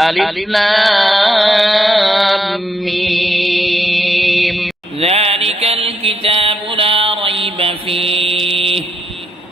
ألف لام ميم. ذلك الكتاب لا ريب فيه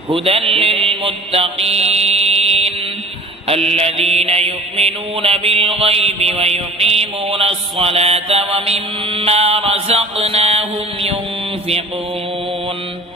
هدى للمتقين الذين يؤمنون بالغيب ويقيمون الصلاة ومما رزقناهم ينفقون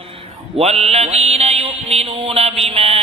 والذين يؤمنون بما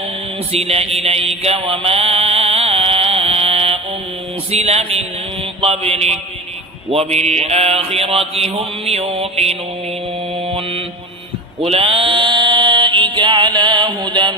أنزل إليك وما أنزل من قبلك وبالآخرة هم يوقنون أولئك على هدى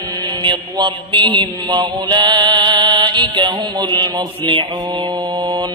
من ربهم وأولئك هم المفلحون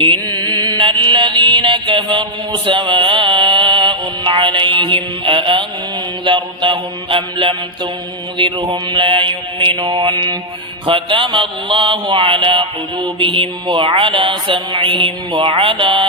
إن الذين كفروا سواء عليهم أأنذرتهم أم لم تنذرهم لا يؤمنون ختم الله على قلوبهم وعلى سمعهم وعلى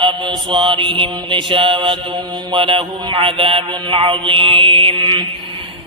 أبصارهم غشاوة ولهم عذاب عظيم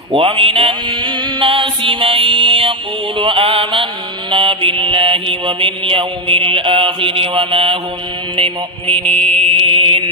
ومن الناس من يقول آمنا بالله وباليوم الآخر وما هم بمؤمنين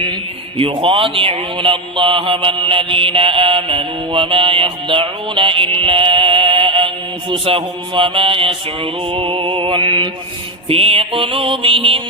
يخادعون الله والذين آمنوا وما يخدعون إلا أنفسهم وما يشعرون في قلوبهم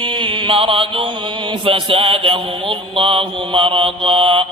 مرض فزادهم الله مرضا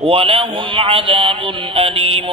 ولهم عذاب أليم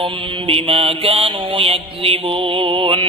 بما كانوا يكذبون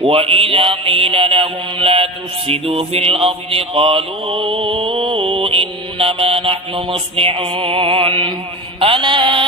وإذا قيل لهم لا تفسدوا في الأرض قالوا إنما نحن مصلحون ألا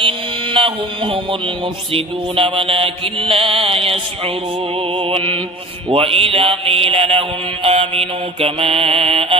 إنهم هم المفسدون ولكن لا يشعرون وإذا قيل لهم آمنوا كما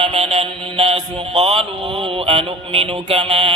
آمن الناس قالوا أنؤمن كما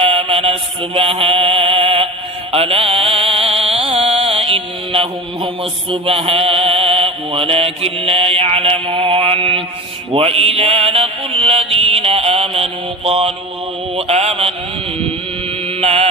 آمن السفهاء ألا إنهم هم السفهاء ولكن لا يعلمون وإذا لقوا الذين آمنوا قالوا آمنا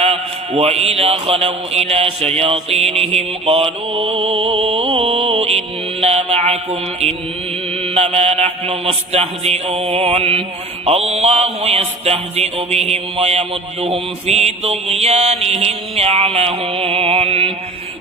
وإذا خلوا إلى شياطينهم قالوا إنا معكم إنما نحن مستهزئون الله يستهزئ بهم ويمدهم في طغيانهم يعمهون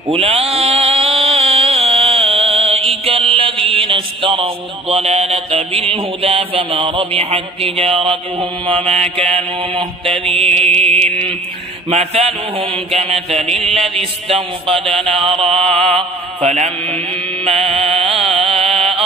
أولئك الذين اشتروا الضلالة بالهدى فما ربحت تجارتهم وما كانوا مهتدين مثلهم كمثل الذي استوقد نارا فلما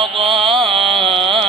أضاءت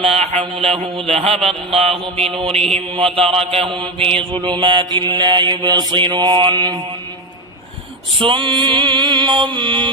ما حوله ذهب الله بنورهم وتركهم في ظلمات لا يبصرون صم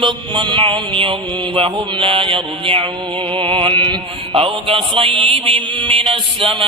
بكم عمي وهم لا يرجعون أو كصيب من السماء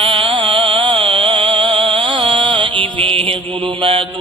فيه ظلمات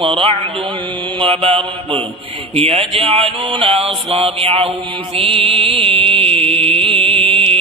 ورعد وبرق يجعلون أصابعهم في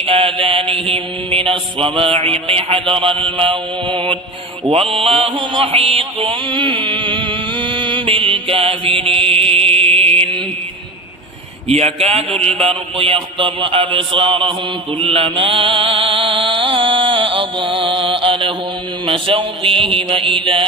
آذانهم من الصواعق حذر الموت والله محيط بالكافرين يكاد البرق يخطف أبصارهم كلما أضاء لهم مشوا فيه وإذا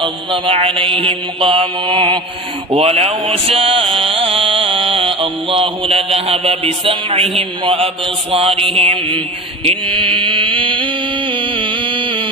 أظلم عليهم قاموا ولو شاء الله لذهب بسمعهم وأبصارهم إن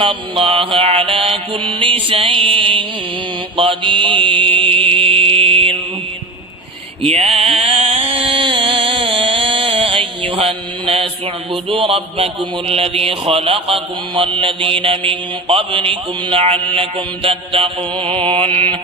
الله على كل شيء قدير يا أيها الناس اعبدوا ربكم الذي خلقكم والذين من قبلكم لعلكم تتقون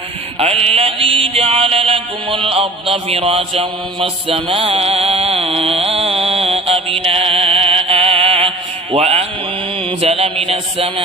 الذي جعل لكم الأرض فراشا والسماء بناء وأنزل من السماء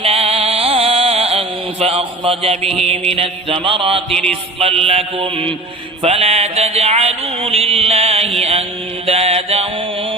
ماء فأخرج به من الثمرات رزقا لكم فلا تجعلوا لله أندادا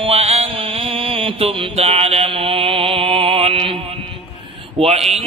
وأنتم تعلمون وإن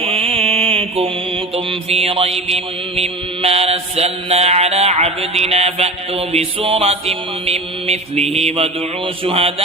كنتم في ريب مما نزلنا على عبدنا فأتوا بسورة من مثله وادعوا شهداءكم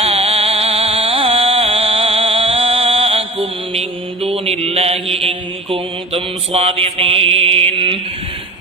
من دون الله إن كنتم صادقين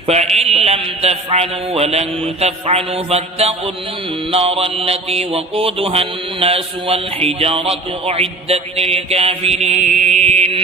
فإن لم تفعلوا ولن تفعلوا فاتقوا النار التي وقودها الناس والحجارة أعدت للكافرين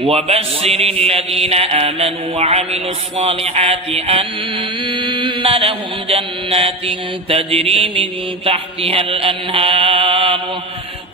وبشر الذين آمنوا وعملوا الصالحات أن لهم جنات تجري من تحتها الأنهار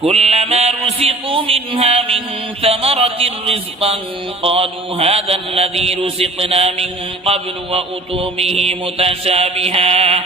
كلما رزقوا منها من ثمرة رزقا قالوا هذا الذي رزقنا من قبل وأتوا به متشابها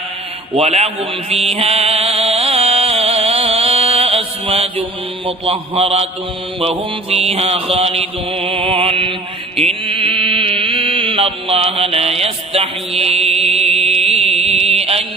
ولهم فيها أزواج مطهرة وهم فيها خالدون إن الله لا يستحيي أن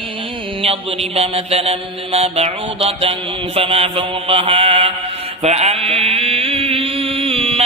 يضرب مثلا ما بعوضة فما فوقها فأما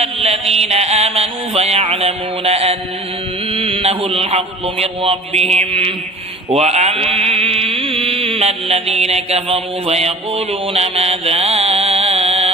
الذين آمنوا فيعلمون أنه الحق من ربهم وأما الذين كفروا فيقولون ماذا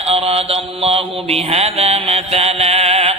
أراد الله بهذا مثلا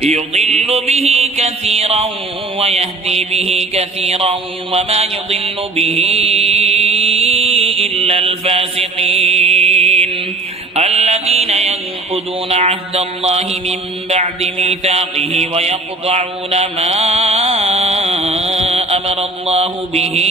يضل به كثيرا ويهدي به كثيرا وما يضل به إلا الفاسقين الذين ينقضون عهد الله من بعد ميثاقه ويقطعون ما أمر الله به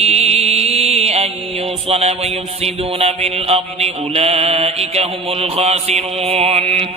أن يوصل ويفسدون بالأرض أولئك هم الخاسرون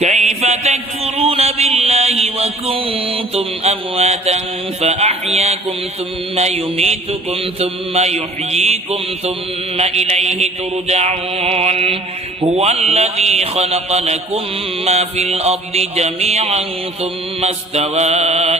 كيف تكفرون بالله وكنتم أمواتا فأحياكم ثم يميتكم ثم يحييكم ثم إليه ترجعون هو الذي خلق لكم ما في الأرض جميعا ثم استوى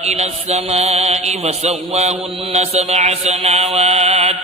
إلى السماء فسواهن 7 سماوات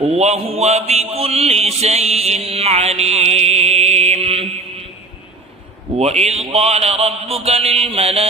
وهو بكل شيء عليم وإذ قال ربك للملائكة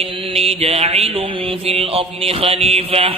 إني جاعل في الأرض خليفة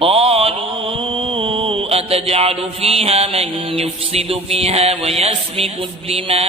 قالوا أتجعل فيها من يفسد فيها ويسفك الدماء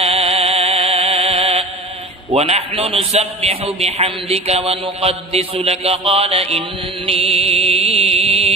ونحن نسبح بحمدك ونقدس لك قال إني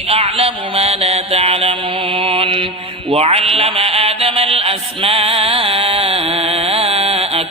أعلم ما لا تعلمون وعلم آدم الأسماء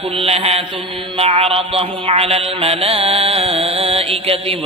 كلها ثم عرضهم على الملائكة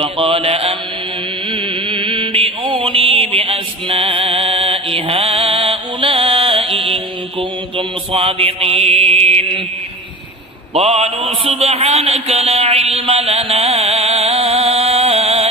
فقال أنبئوني بأسماء هؤلاء إن كنتم صادقين قالوا سبحانك لا علم لنا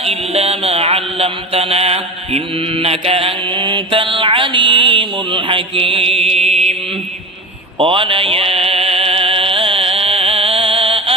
إلا ما علمتنا إنك أنت العليم الحكيم قال يا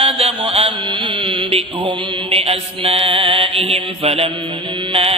آدم أنبئهم بأسمائهم فلما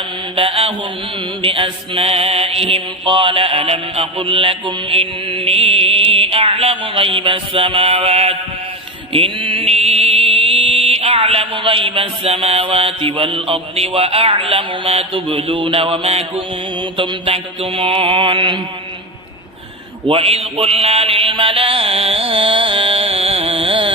أنبأهم بأسمائهم قال ألم أقل لكم إني أعلم غيب السماوات والأرض وأعلم ما تبدون وما كنتم تكتمون وإذ قلنا للملائكة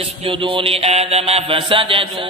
اسجدوا لآدم فسجدوا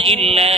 إلا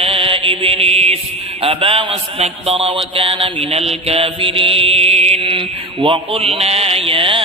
إبليس أبى واستكبر وكان من الكافرين وقلنا يا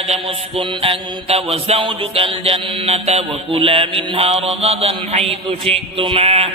آدم اسكن أنت وزوجك الجنة وكلا منها رغدا حيث شئتما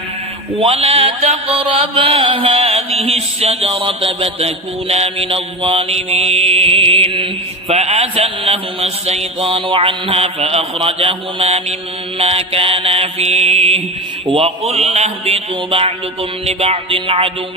ولا تقربا هذه الشجرة فتكونا من الظالمين فأزلهما الشيطان عنها فأخرجهما مما كانا فيه وقلنا اهبطوا بعضكم لبعض عدو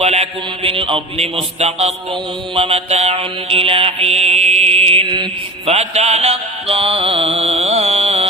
ولكم في الأرض مستقر ومتاع إلى حين فتلقى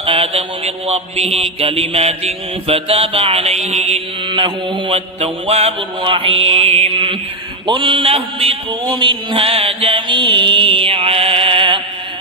آدم من ربه كلمات فتاب عليه إنه هو التواب الرحيم قلنا اهبطوا منها جميعا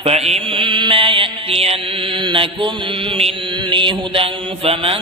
فإما يأتينكم مني هدى فمن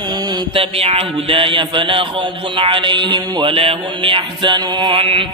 تبع هداي فلا خوف عليهم ولا هم يحزنون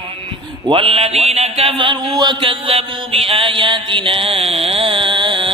والذين كفروا وكذبوا بآياتنا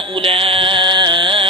أولئك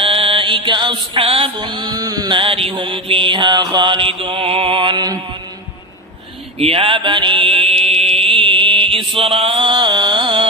أصحاب النار هم فيها خالدون يا بني إسرائيل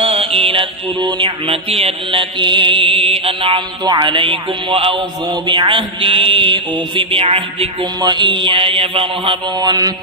اذكروا نعمتي التي أنعمت عليكم وأوفوا بعهدي أوف بعهدكم وإياي فارهبون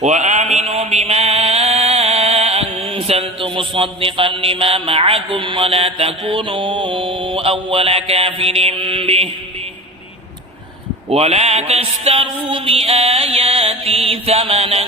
وآمنوا بما أنزلت مصدقا لما معكم ولا تكونوا أول كافر به ولا تشتروا بآياتي ثمنا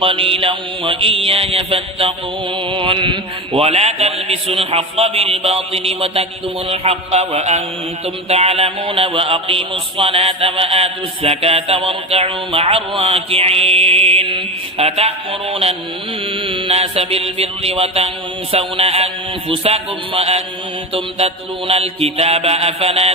قليلا وإياي فاتقون ولا تلبسوا الحق بالباطل وتكتموا الحق وأنتم تعلمون وأقيموا الصلاة وآتوا الزكاة واركعوا مع الراكعين أتأمرون الناس بالبر وتنسون أنفسكم وأنتم تتلون الكتاب أفلا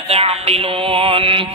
تعقلون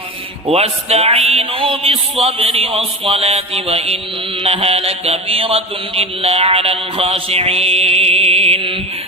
واستعينوا بالصبر والصلاة وإنها لكبيرة إلا على الخاشعين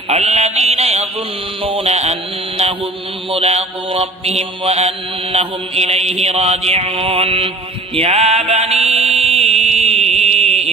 الذين يظنون أنهم ملاقو ربهم وأنهم إليه راجعون يا بني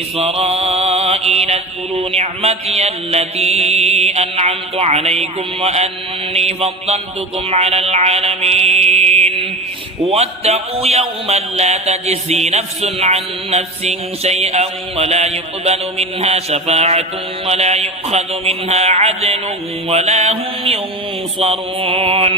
إسرائيل اذكروا نعمتي التي أنعمت عليكم وأني فضلتكم على العالمين واتقوا يوما لا تجزي نفس عن نفس شيئا ولا يقبل منها شفاعة ولا يؤخذ منها عدل ولا هم ينصرون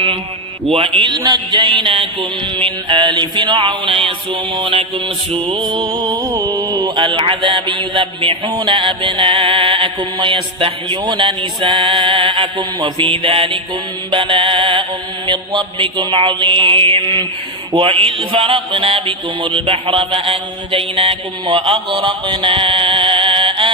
وإذ نجيناكم من آل فرعون يسومونكم سوء العذاب يذبحون أبناءكم ويستحيون نساءكم وفي ذلكم بلاء من ربكم عظيم وإذ فرقنا بكم البحر فأنجيناكم وأغرقنا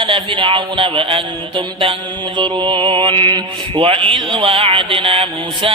آل فرعون وأنتم تنظرون وإذ وعدنا موسى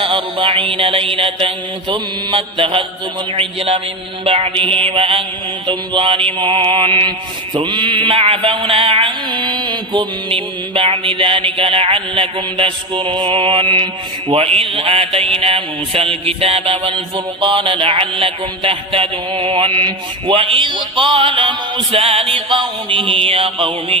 40 ليلة ثم اتخذتم العجل من بعده وأنتم ظالمون ثم عفونا عنكم من بعد ذلك لعلكم تشكرون وإذ آتينا موسى الكتاب والفرقان لعلكم تهتدون وإذ قال موسى لقومه يا قوم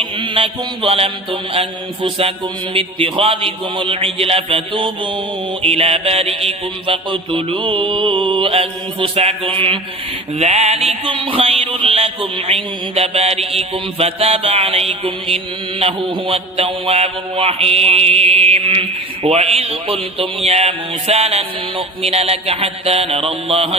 إنكم ظلمتم أنفسكم باتخاذكم العجل فتوبوا إلى بارئكم فاقتلوا أنفسكم ذلكم خير لكم عند بارئكم فتاب عليكم إنه هو التواب الرحيم وإذ قلتم يا موسى لن نؤمن لك حتى نرى الله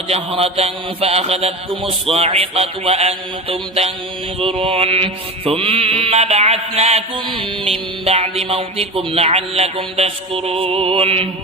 جهرة فأخذتكم الصاعقة وأنتم تنظرون ثم بعثناكم من بعد موتكم لعلكم تشكرون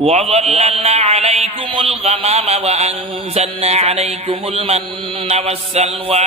وظللنا عليكم الغمام وأنزلنا عليكم المن والسلوى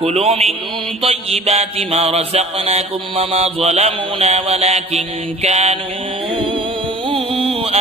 كلوا من طيبات ما رزقناكم وما ظلمونا ولكن كانوا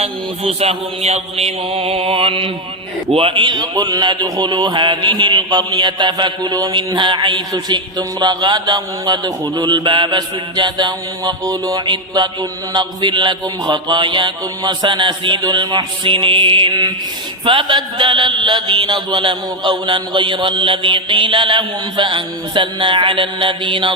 أنفسهم يظلمون وإذ قلنا ادخلوا هذه القرية فكلوا منها حيث شئتم رغدا وادخلوا الباب سجدا وقولوا حطة نغفر لكم خطاياكم وسنزيد المحسنين فبدل الذين ظلموا قولا غير الذي قيل لهم فأنزلنا على الذين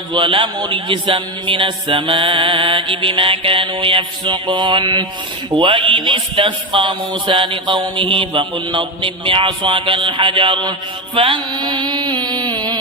ظلموا رجزا من السماء بما كانوا يفسقون وإذ استسقى موسى لقومه فقلنا اضرب بعصاك الحجر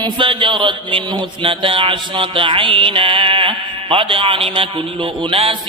فانفجرت منه 12 عينا قد علم كل أناس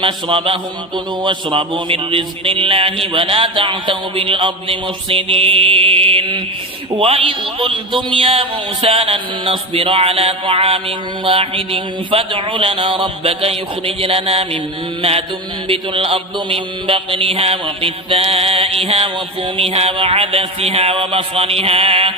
مشربهم كلوا واشربوا من رزق الله ولا تعثوا بالأرض مفسدين وإذ قلتم يا موسى لن نصبر على طعام واحد فادع لنا ربك يخرج لنا مما تنبت الأرض من بقلها وقثائها وفومها وعدسها وبصلها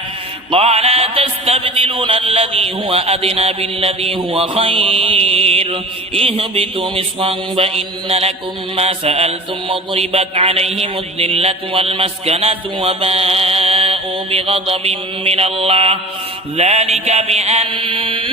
قال تستبدلون الذي هو أدنى بالذي هو خير اهبطوا مصرا فإن لكم ما سألتم وضربت عليهم الذلة والمسكنة وباءوا بغضب من الله ذلك بأنهم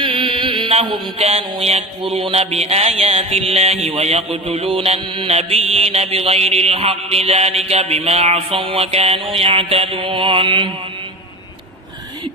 كانوا يكفرون بآيات الله ويقتلون النبيين بغير الحق ذلك بما عصوا وكانوا يعتدون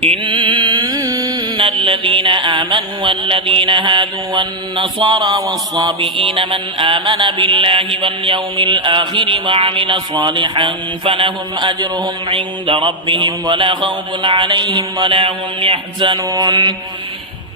إن الذين آمنوا والذين هادوا والنصارى والصابئين من آمن بالله واليوم الآخر وعمل صالحا فلهم أجرهم عند ربهم ولا خوف عليهم ولا هم يحزنون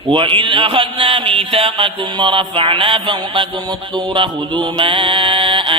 وإذ أخذنا ميثاقكم ورفعنا فوقكم الطور خذوا ما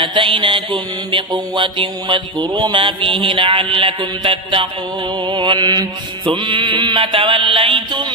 آتيناكم بقوة واذكروا ما فيه لعلكم تتقون ثم توليتم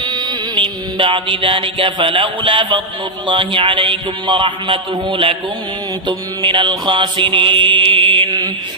من بعد ذلك فلولا فضل الله عليكم ورحمته لكنتم من الخاسرين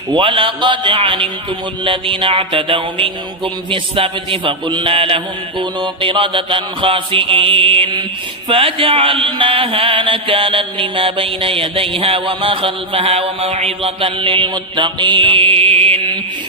ولقد علمتم الذين اعتدوا منكم في السبت فقلنا لهم كونوا قردة خاسئين فجعلناها نكالا لما بين يديها وما خلفها وموعظة للمتقين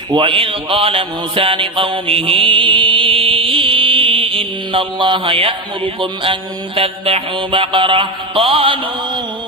وإذ قال موسى لقومه إن الله يأمركم أن تذبحوا بقرة قالوا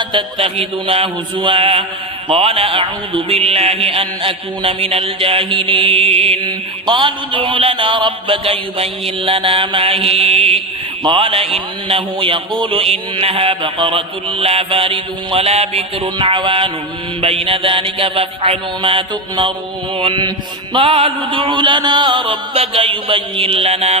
أتتخذنا هزوا قال أعوذ بالله أن أكون من الجاهلين قالوا ادع لنا ربك يبين لنا ما هي قال إنه يقول إنها بقرة لا فارض ولا بكر عوان بين ذلك فافعلوا ما تؤمرون قالوا ادع لنا ربك يبين لنا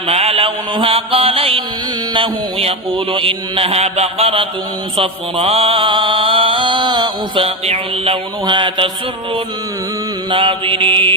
ما لونها قال إنه يقول إنها بقرة صفراء فاقع لونها تسر الناظرين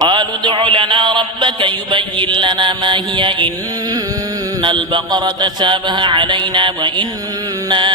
قالوا ادع لنا ربك يبين لنا ما هي إن البقرة شابه علينا وإنا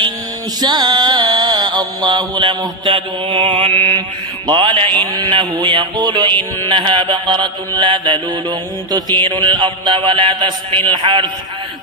إن شاء الله لمهتدون قال إنه يقول إنها بقرة لا ذلول تثير الأرض ولا تسقي الحرث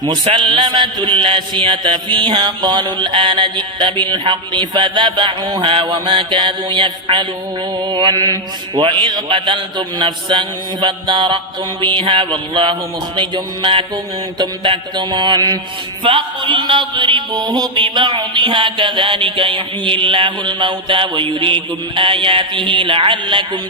مسلمة لا شية فيها قالوا الآن جئت بالحق فذبحوها وما كادوا يفعلون وإذ قتلتم نفسا فادارأتم بها والله مخرج ما كنتم تكتمون فقلنا اضربوه ببعضها كذلك يحيي الله الموتى ويريكم آياته لعلكم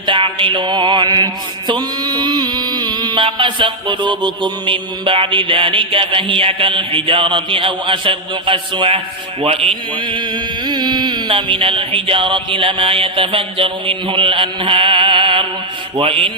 تعقلون ثم قست قلوبكم من بعد ذلك فهي كالحجارة أو أشد قسوة وإن من الحجارة لما يتفجر منه الأنهار وإن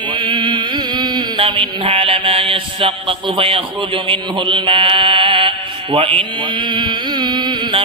منها لما يشقق فيخرج منه الماء وإن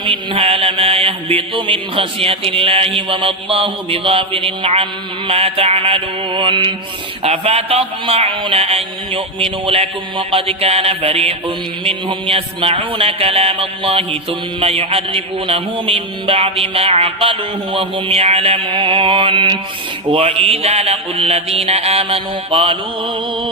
منها لما يهبط من خشية الله وما الله بغافل عما تعملون أفتطمعون أن يؤمنوا لكم وقد كان فريق منهم يسمعون كلام الله ثم يحرفونه من بعد ما عقلوه وهم يعلمون وإذا لقوا الذين آمنوا قالوا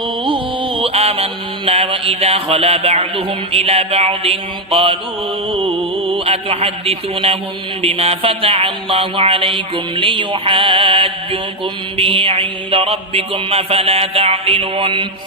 آمنا وإذا خلا بعضهم إلى بعض قالوا أتحدثونهم بما فتح الله عليكم ليحاجوكم به عند ربكم أفلا تعقلون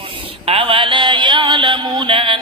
أولا يعلمون أن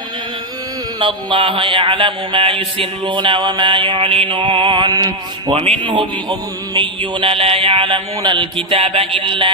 الله يعلم ما يسرون وما يعلنون ومنهم أميون لا يعلمون الكتاب إلا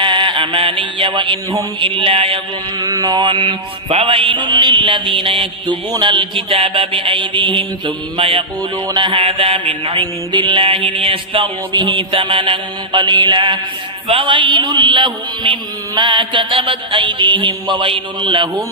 أماني وإن هم إلا يظنون فويل للذين يكتبون الكتاب بأيديهم ثم يقولون هذا من عند الله ليشتروا به ثمنا قليلا فويل لهم مما كتبت أيديهم وويل لهم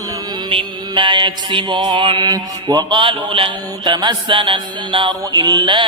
مما يكسبون وقالوا لن تمسنا النار إلا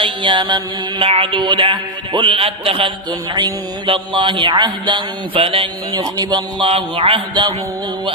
أياما معدودة قل أتخذتم عند الله عهدا فلن يخلف الله عهده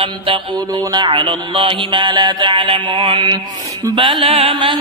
أم تقولون على الله ما لا تعلمون بلى من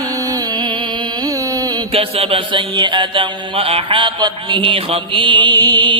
كسب سيئة وأحاطت به خطيئته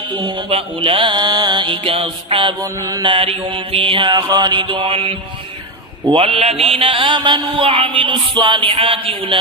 سيئته فأولئك أصحاب النار هم فيها خالدون والذين آمنوا وعملوا الصالحات أولئك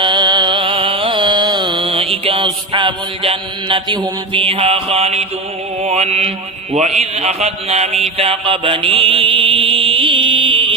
أصحاب الجنة هم فيها خالدون وإذ أخذنا ميثاق بني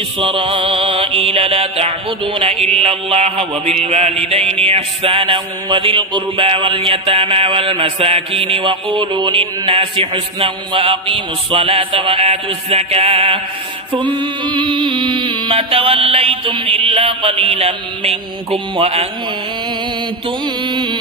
إسرائيل لا تعبدون إلا الله وبالوالدين إحسانا وذي القربى واليتامى والمساكين وقولوا للناس حسنا وأقيموا الصلاة وآتوا الزكاة ثم توليتم إلا قليلا منكم وأنتم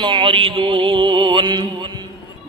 معرضون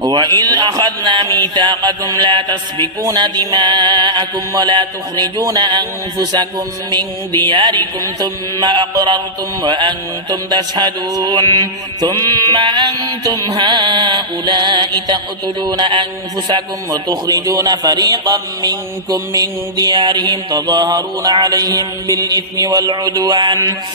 وإذ أخذنا ميثاقكم لا تسفكون دماءكم ولا تخرجون أنفسكم من دياركم ثم أقررتم وأنتم تشهدون ثم أنتم هؤلاء تقتلون أنفسكم وتخرجون فريقا منكم من ديارهم تظاهرون عليهم بالإثم والعدوان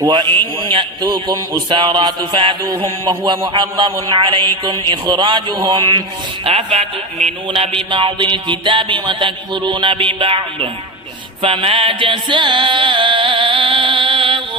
وإن يأتوكم أسارى تفادوهم وهو محرم عليكم إخراجهم أفتؤمنون ببعض الكتاب وتكفرون ببعض فما جزاء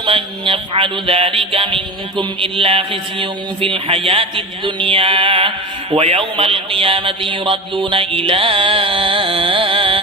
من يفعل ذلك منكم إلا خزي في الحياة الدنيا ويوم القيامة يردون إلى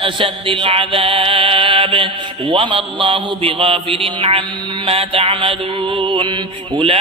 أشد العذاب وما الله بغافل عما تعملون أولئك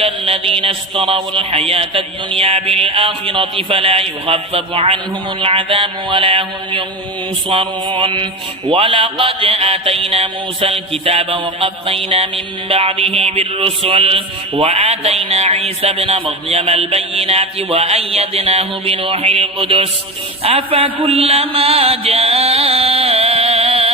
الذين اشتروا الحياة الدنيا بالآخرة فلا يخفف عنهم العذاب ولا هم ينصرون ولقد آتينا موسى الكتاب وقفينا من بعده بالرسل وآتينا عيسى ابن مريم البينات وأيدناه بروح القدس أفكلما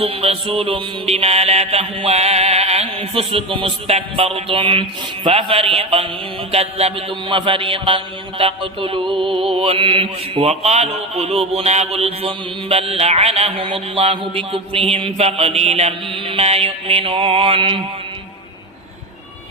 جاءكم رسول بما لا تهوى أنفسكم استكبرتم ففريقا كذبتم وفريقا تقتلون وقالوا قلوبنا غلف بل لعنهم الله بكفرهم فقليلا ما يؤمنون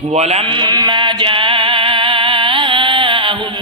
ولما جاءهم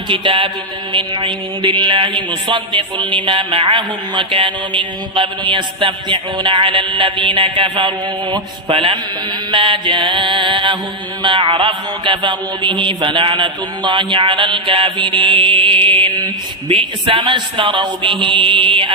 كتاب من عند الله مصدق لما معهم وكانوا من قبل يستفتحون على الذين كفروا فلما جاءهم ما عرفوا كفروا به فلعنة الله على الكافرين بئس ما اشتروا به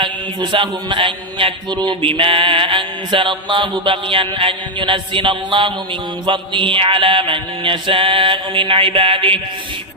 أنفسهم أن يكفروا بما أنزل الله بغيا أن ينزل الله من فضله على من يشاء من عباده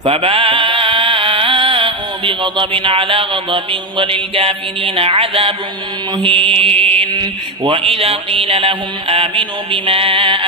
فباءوا بغضب على غضب وللكافرين عذاب مهين وإذا قيل لهم آمنوا بما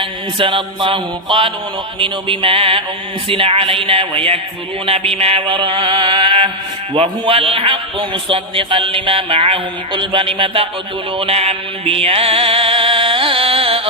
أنزل الله قالوا نؤمن بما أنزل علينا ويكفرون بما وراءه وهو الحق مصدقا لما معهم قل فلم تقتلون أنبياء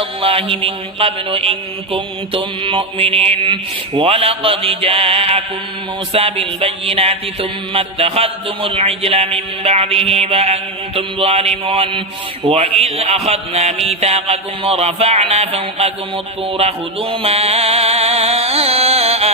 الله من قبل إن كنتم مؤمنين ولقد جاءكم موسى بالبينات ثم اتخذتم العجل من بعده فأنتم ظالمون وإذ أخذنا ميثاقكم ورفعنا فوقكم الطور خذوا ما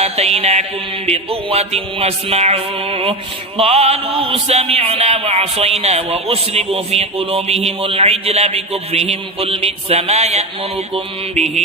آتيناكم بقوة واسمعوا قالوا سمعنا وعصينا وأشربوا في قلوبهم العجل بكفرهم قل بئس ما يأمركم به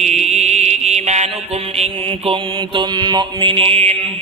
إيمانكم إن كنتم مؤمنين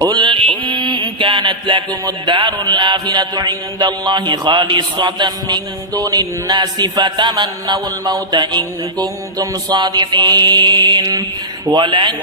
قل إن كانت لكم الدار الآخرة عند الله خالصة من دون الناس فتمنوا الموت إن كنتم صادقين ولن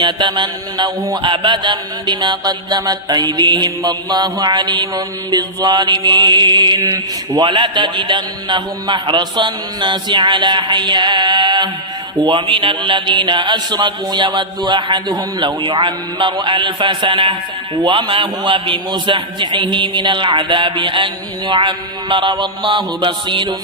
يتمنوه أبدا بما قدمت أيديهم والله عليم بالظالمين ولتجدنهم أحرص الناس على حياة ومن الذين أشركوا يود أحدهم لو يعمر 1000 سنة وما هو بمزحزحه من العذاب أن يعمر والله بصير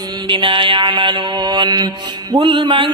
بما يعملون قل من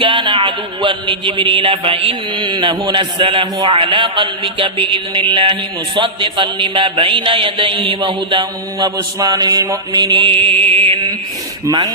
كان عدوا لجبريل فإنه نزله على قلبك بإذن الله مصدقا لما بين يديه وهدى وبشرى للمؤمنين من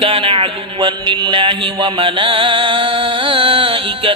كان عدوا لله وملائكته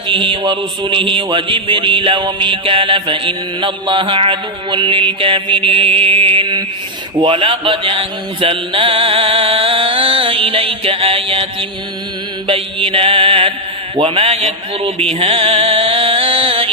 وملائكته ورسله وجبريل وميكال فإن الله عدو للكافرين ولقد أنزلنا إليك آيات بينات وما يكفر بها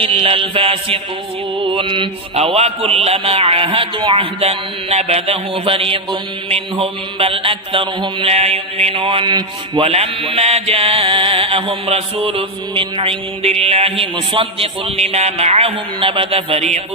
إلا الفاسقون أو كلما عاهدوا عهدا نبذه فريق منهم بل أكثرهم لا يؤمنون ولما جاءهم رسول من عند الله مصدق لما معهم نبذ فريق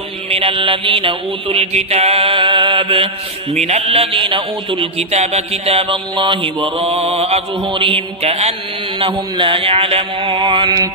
من الذين أوتوا الكتاب كتاب الله وراء ظهورهم كأنهم لا يعلمون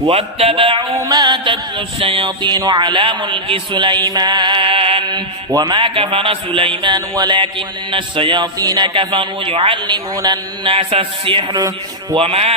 واتبعوا ما تتلو الشياطين على ملك سليمان وما كفر سليمان ولكن الشياطين كفروا يعلمون الناس السحر وما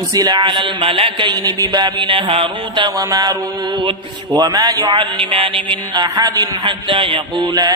أنزل على الملكين ببابل هاروت وماروت وما يعلمان من أحد حتى يقولا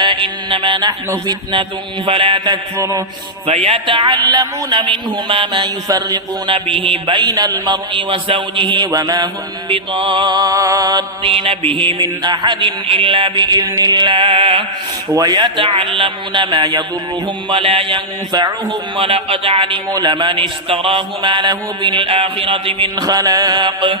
إنما نحن فتنة فلا تكفر فيتعلمون منهما ما يفرقون به بين المرء وزوجه وما هم بضارين به من أحد إلا بإذن الله ويتعلمون ما يضرهم ولا ينفعهم ولقد علموا لمن اشتراه ما له بالآخرة من خلاق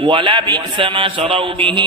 ولبئس ما شروا به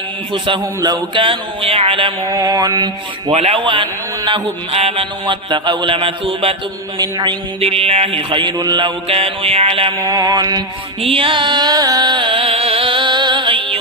أنفسهم لو كانوا يعلمون ولو أنهم آمنوا واتقوا لمثوبة من عند الله خير لو كانوا يعلمون يا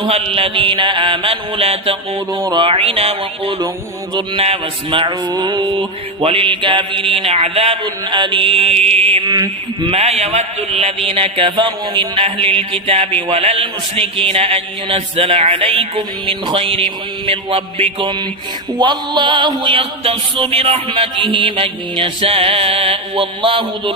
أيها الذين آمنوا لا تقولوا راعنا وقولوا انظرنا واسمعوا وللكافرين عذاب أليم ما يود الذين كفروا من أهل الكتاب ولا المشركين أن ينزل عليكم من خير من ربكم والله يختص برحمته من يشاء والله ذو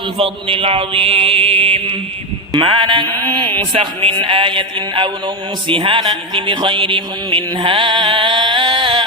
الفضل العظيم ما ننسخ من آية أو ننسها نأتي بخير منها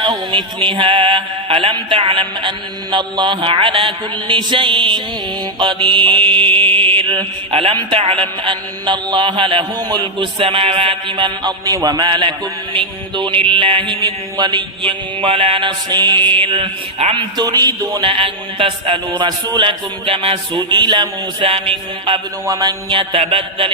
أو مثلها ألم تعلم أن الله على كل شيء قدير ألم تعلم أن الله له ملك السماوات والأرض وما لكم من دون الله من ولي ولا نصير أم تريدون أن تسألوا رسولكم كما سئل موسى من قبل ومن يتبدل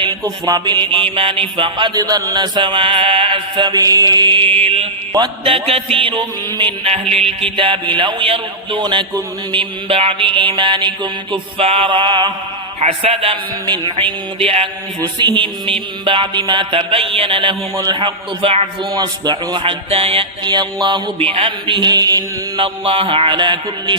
الكفر بالإيمان فقد ضل سواء السبيل ود كثير من أهل الكتاب لو يردونكم من بعد إيمانكم كفارا حسدا من عند أنفسهم من بعد ما تبين لهم الحق فاعفوا واصفحوا حتى يأتي الله بأمره إن الله على كل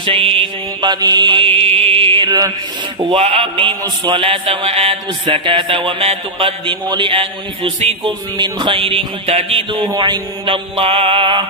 شيء قدير وأقيموا الصلاة وآتوا الزكاة وما تقدموا لأنفسكم من خير تجدوه عند الله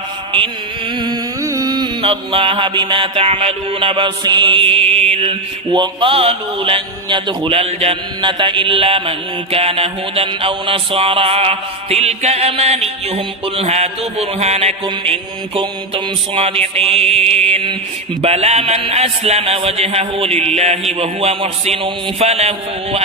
إن الله بما تعملون بصير وقالوا لن يدخل الجنة إلا من كان هودا أو نصارى تلك أمانيهم قل هاتوا برهانكم إن كنتم صادقين بلى من أسلم وجهه لله وهو محسن فله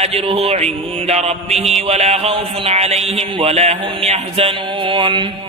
أجره عند ربه ولا خوف عليهم ولا هم يحزنون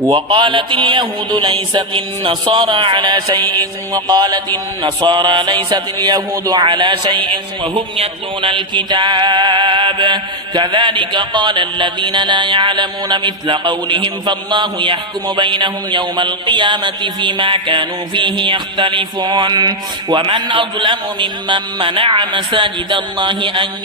وقالت اليهود ليست النصارى على شيء وقالت النصارى ليست اليهود على شيء وهم يتلون الكتاب كذلك قال الذين لا يعلمون مثل قولهم فالله يحكم بينهم يوم القيامة فيما كانوا فيه يختلفون ومن أظلم ممن منع مساجد الله أن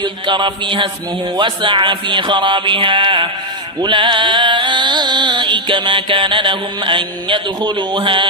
يذكر فيها اسمه وسعى في خرابها أولئك ما كان لهم أن يدخلوها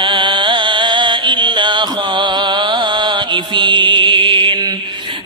إلا خائفين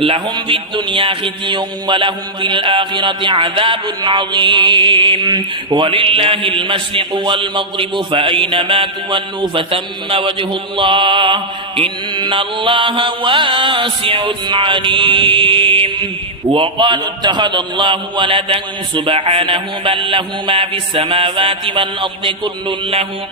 لهم في الدنيا خزي ولهم في الآخرة عذاب عظيم ولله المشرق والمغرب فأينما تولوا فثم وجه الله إن إن الله واسع عليم. وقالوا اتخذ الله ولدا سبحانه بل له ما في السماوات والأرض كل له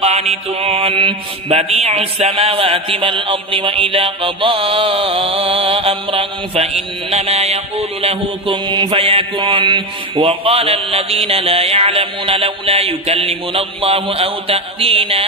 قانتون بديع السماوات والأرض وإذا قضى أمرا فإنما يقول له كن فيكون. وقال الذين لا يعلمون لولا يكلمنا الله أو تأتينا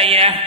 آية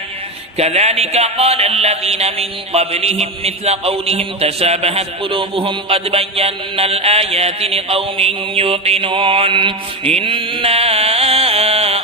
كذلك قال الذين من قبلهم مثل قولهم تشابهت قلوبهم قد بينا الآيات لقوم يوقنون إنا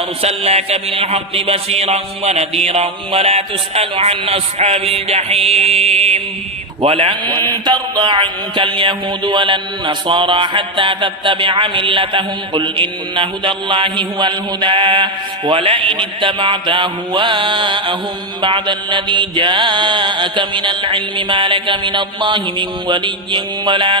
أرسلناك بالحق بشيرا ونذيرا ولا تسأل عن أصحاب الجحيم. ولن ترضى عنك اليهود ولا النصارى حتى تتبع ملتهم قل إن هدى الله هو الهدى ولئن اتبعت أهواءهم بعد الذي جاءك من العلم ما لك من الله من ولي ولا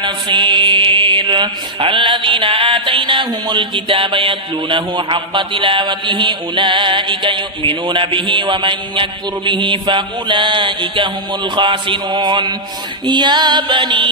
نصير. الذين آتيناهم الكتاب يتلونه حق تلاوته أولئك يؤمنون به ومن يكفر به فأولئك هم الخاسرون. يا بني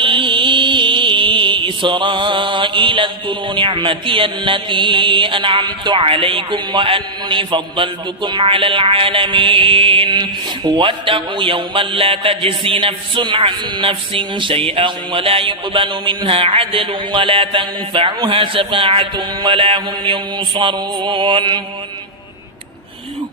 إسرائيل اذكروا نعمتي التي أنعمت عليكم وأني فضلتكم على العالمين واتقوا يوما لا تجزي نفس عن نفس شيئا ولا يقبل منها عدل ولا تنفعها شفاعة ولا هم ينصرون.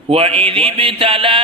وإذ ابتلى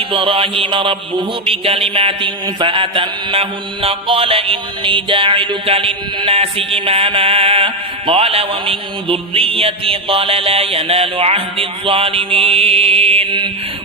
إبراهيم ربه بكلمات فأتمهن قال إني جاعلك للناس إماما قال ومن ذريتي قال لا ينال عهد الظالمين.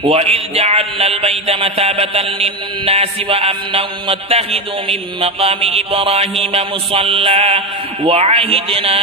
وإذ جعلنا البيت مثابة للناس وأمنا واتخذوا من مقام إبراهيم مصلى وعهدنا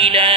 إلى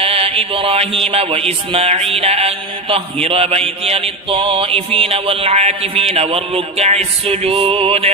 إبراهيم وإسماعيل أن طهر بيتي للطائفين والعاكفين والركع السجود.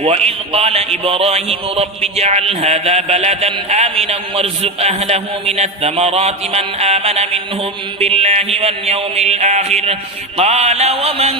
وإذ قال إبراهيم رب اجعل هذا بلدا آمنا وارزق أهله من الثمرات من آمن منهم بالله واليوم الآخر قال ومن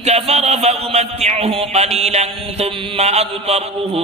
كفر فأمتعه قليلا ثم أضطره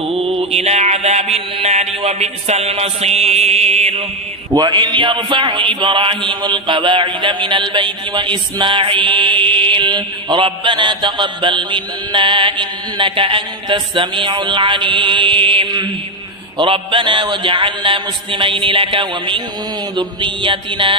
إلى عذاب النار وبئس المصير. وإذ يرفع إبراهيم القواعد من البيت وإسماعيل ربنا تقبل منا إنك أنت السميع العليم ربنا واجعلنا مسلمين لك ومن ذريتنا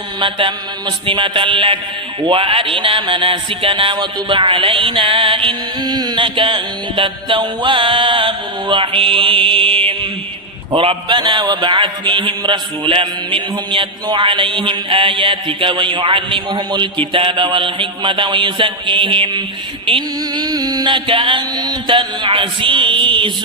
أمة مسلمة لك وأرنا مناسكنا وتب علينا إنك أنت التواب الرحيم. ربنا وابعث فيهم رسولا منهم يتلو عليهم آياتك ويعلمهم الكتاب والحكمة ويزكيهم إنك أنت العزيز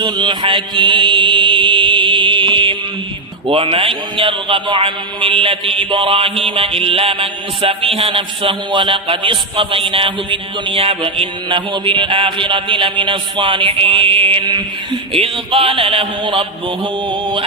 الحكيم. ومن يرغب عن ملة إبراهيم إلا من سفه نفسه ولقد اصطفيناه بالدنيا وإنه بالآخرة لمن الصالحين. إذ قال له ربه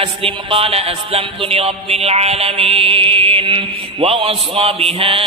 أسلم قال أسلمت لرب العالمين. ووصى بها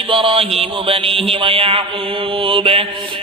إبراهيم بنيه ويعقوب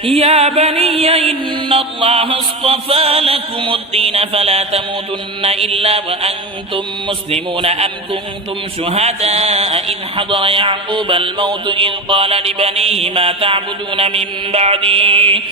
يا بني إن الله اصطفى لكم الدين فلا تموتن إلا وأنتم مسلمون أم كنتم شهداء إذ حضر يعقوب الموت إذ قال لبنيه ما تعبدون من بعدي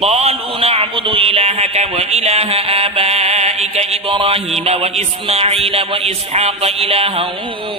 قالوا نعبد إلهك وإله آبائك إبراهيم وإسماعيل وإسحاق إلها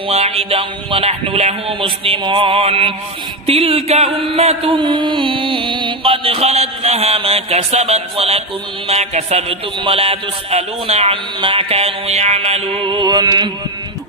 واحدا ونحن له مسلمون. تلك أمة قد خلت لها ما كسبت ولكم ما كسبتم ولا تسألون عما كانوا يعملون.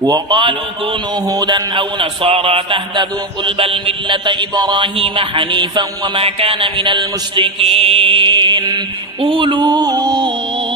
وقالوا كونوا هودا أو نصارى تهتدوا قل بل ملة إبراهيم حنيفا وما كان من المشركين. قولوا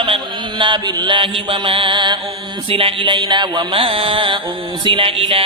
آمنا بالله وما أنزل إلينا وما أنزل إلى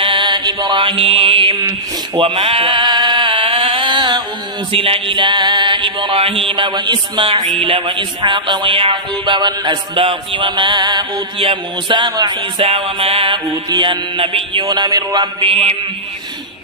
إبراهيم وإسماعيل وإسحاق ويعقوب والأسباط وما أوتي موسى وعيسى وما أوتي النبيون من ربهم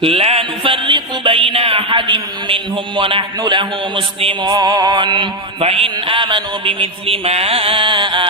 لا نفرق بين أحد منهم ونحن له مسلمون فإن آمنوا بمثل ما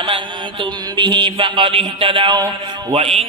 آمنتم به فقد اهتدوا وإن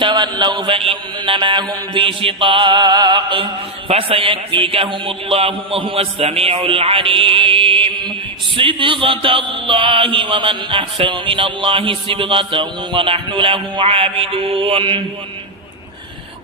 تولوا فإنما هم في شقاق فسيكفيكهم الله وهو السميع العليم صبغة الله ومن أحسن من الله صبغة ونحن له عابدون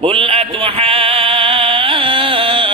قل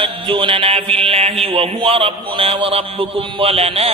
أتحاجوننا في الله وهو ربنا وربكم ولنا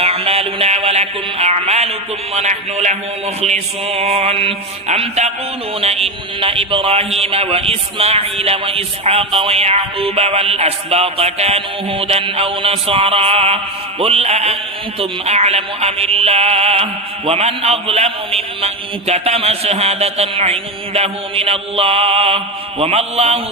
أعمالنا ولكم أعمالكم ونحن له مخلصون أم تقولون إن إبراهيم وإسماعيل وإسحاق ويعقوب والأسباط كانوا هودا أو نصارى قل أأنتم أعلم أم الله ومن أظلم ممن كتم شهادة عنده من الله وما الله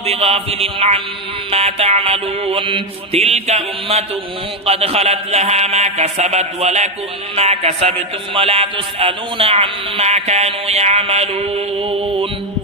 بغافل عما تعملون تلك أمة قد خلت لها ما كسبت ولكم ما كسبتم ولا تسألون عما كانوا يعملون.